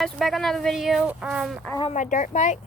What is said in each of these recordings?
Guys, back on another video. I have my dirt bike.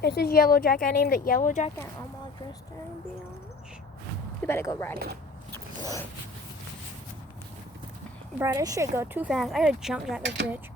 This is Yellow Jacket. I named it Yellow Jacket. I'm all dressed in beige. You better go riding. Bro, this shit go too fast. I gotta jump jack this bitch.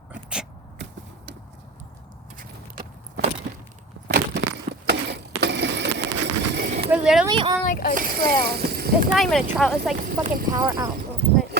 We're literally on like a trail. It's not even a trail. It's like fucking power out. Like,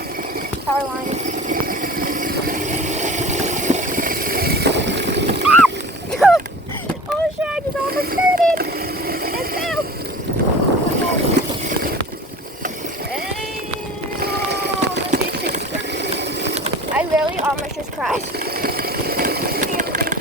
power lines. Oh shit, I just almost started. It failed. I literally almost just crashed.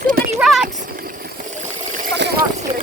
Too many rocks. Fucking rocks here.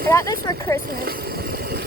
I got this for Christmas.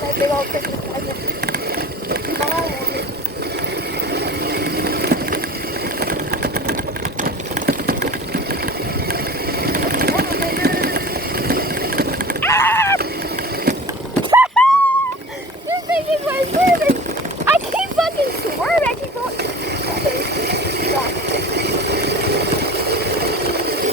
That big old Christmas present. All I wanted.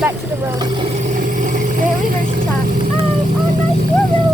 Back to the road. Really, there's stuff. Oh, my squirrel!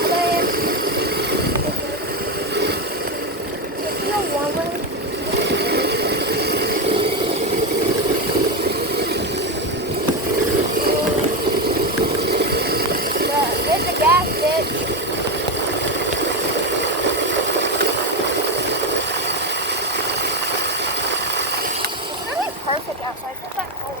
Perfect outside. It's not cold.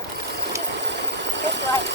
Just right.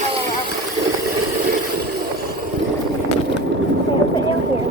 LOL. Okay, we'll put down here.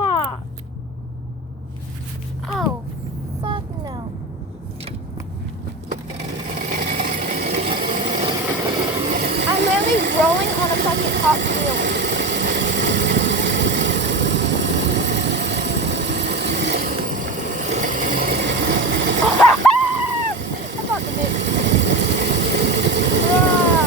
pop. Oh, fuck no. I'm literally rolling on a fucking hot wheel. I thought the bitch.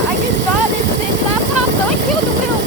I just saw this bitch laptop, so I killed the wheel.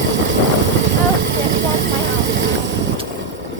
Oh shit, we got to my house now.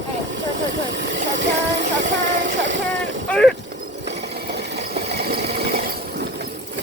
Alright, turn. Sharp turn.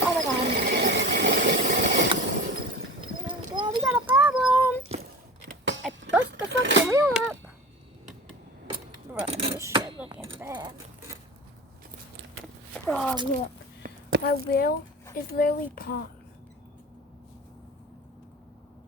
Oh my god. Yeah, we got a problem. I busted the fucking wheel up. Bro, this shit looking bad. Oh, look. My wheel is literally popped.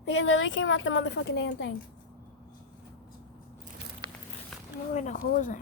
Like, it literally came out the motherfucking damn thing. I don't know where the holes are.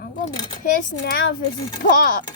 I'm gonna be pissed now if this is popped.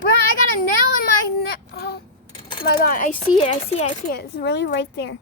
Bro, I got a nail in my neck. Oh my god, I see it. It's really right there.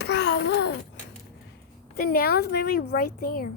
Bro, look. The nail is literally right there.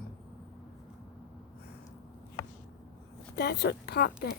That's what popped it.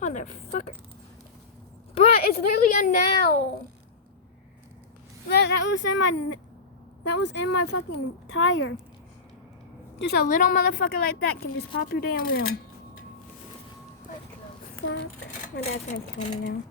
Motherfucker. Bruh, it's literally a nail. That was in my fucking tire. Just a little motherfucker like that can just pop your damn wheel. What the fuck? My dad's gonna kill me now.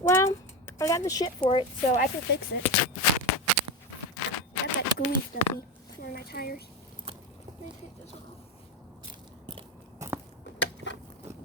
Well, I got the shit for it, so I can fix it. Got that gooey stuffy for my tires. Let me take this one off.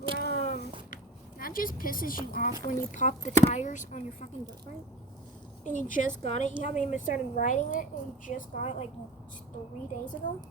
Bro, that just pisses you off when you pop the tires on your fucking dirt bike. And you just got it. You haven't even started riding it, and you just got it like 3 days ago.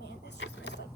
Man, that's just messed up.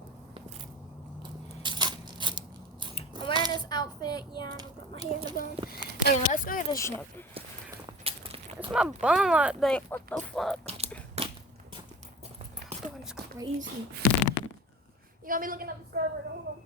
I'm wearing this outfit. Yeah, I've got my hair in the bun. Hey, let's go get this shit. It's my bun lot day. What the fuck? Oh, it's crazy. You gotta be looking at the scoreboard. Hold on.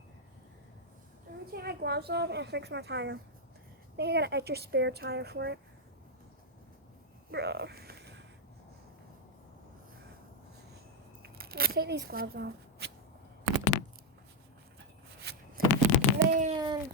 Let me take my gloves off and fix my tire. I think I got an extra spare tire for it. Bro. Let's take these gloves off. Man.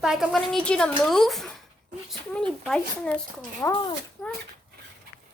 Bike, I'm gonna need you to move. There's too many bikes in this garage. What?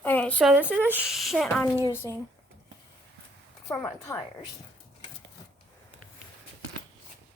Okay, so this is the shit I'm using for my tires.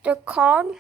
They're called...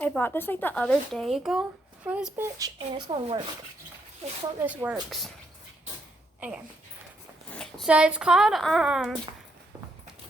I bought this like the other day ago for this bitch, and it's gonna work. Let's hope this works. Okay. So it's called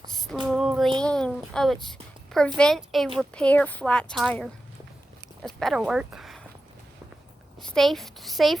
Sling. Oh, it's prevent a repair flat tire. This better work. Safe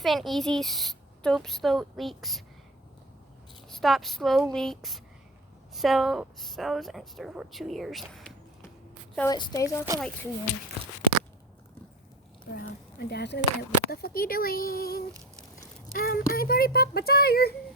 and easy. Stop slow leaks. Stop slow leaks. Sells Insta for 2 years. So it stays on for like 2 years. Bro, my dad's gonna be like, what the fuck are you doing? I've already popped my tire.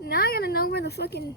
Now I gotta know where the fucking...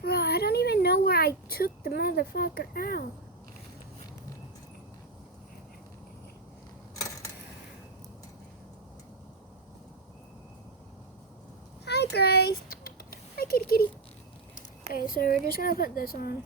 Bro, I don't even know where I took the motherfucker out. Hi, Grace. Hi, kitty. Okay, so we're just gonna put this on.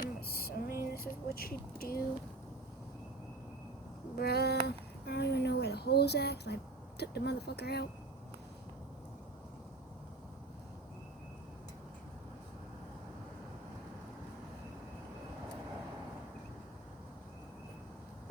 I'm assuming this is what you do. Bruh, I don't even know where the hole's at because I took the motherfucker out.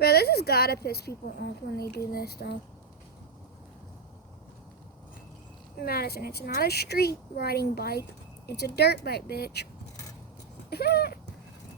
Bruh, this has gotta piss people off when they do this though. Madison, it's not a street riding bike. It's a dirt bike, bitch.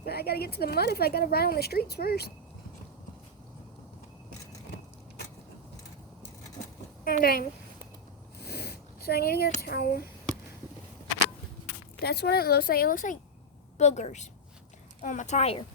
But I gotta get to the mud if I gotta ride on the streets first. Okay. So I need to get a towel. That's what it looks like. It looks like boogers on my tire.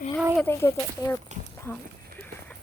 And I have to get the air pump.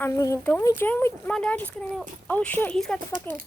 I mean, don't we gym? My dad just got a new. Oh shit, he's got the fucking.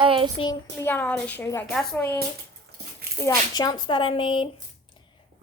Okay, see, we got all this shit. We got gasoline. We got jumps that I made.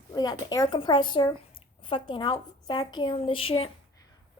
We got the air compressor. Fucking out vacuum this shit.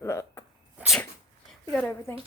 Look. We got everything.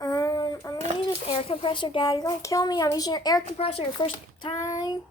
I'm gonna use this air compressor, Dad. You're gonna kill me. I'm using your air compressor your first time.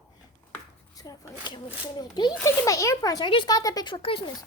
He's gonna fucking kill me. He's gonna be like, dude, you taking my air compressor? I just got that bitch for Christmas.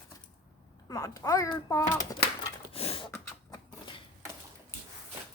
My tire pop.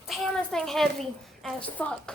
Damn, this thing heavy as fuck.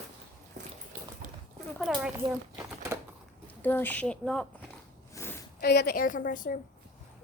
I'm gonna put it right here. The shit, nope. We got the air compressor.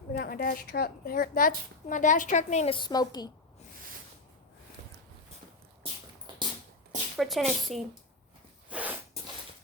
We got my dash truck. That's my dash truck name is Smokey. For Tennessee.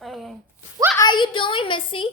Okay. What are you doing, Missy?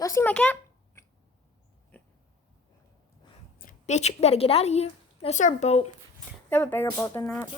Y'all see my cat? Bitch, you better get out of here. That's our boat. We have a bigger boat than that.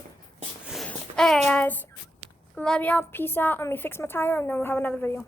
Hey guys. Love y'all. Peace out. Let me fix my tire and then we'll have another video.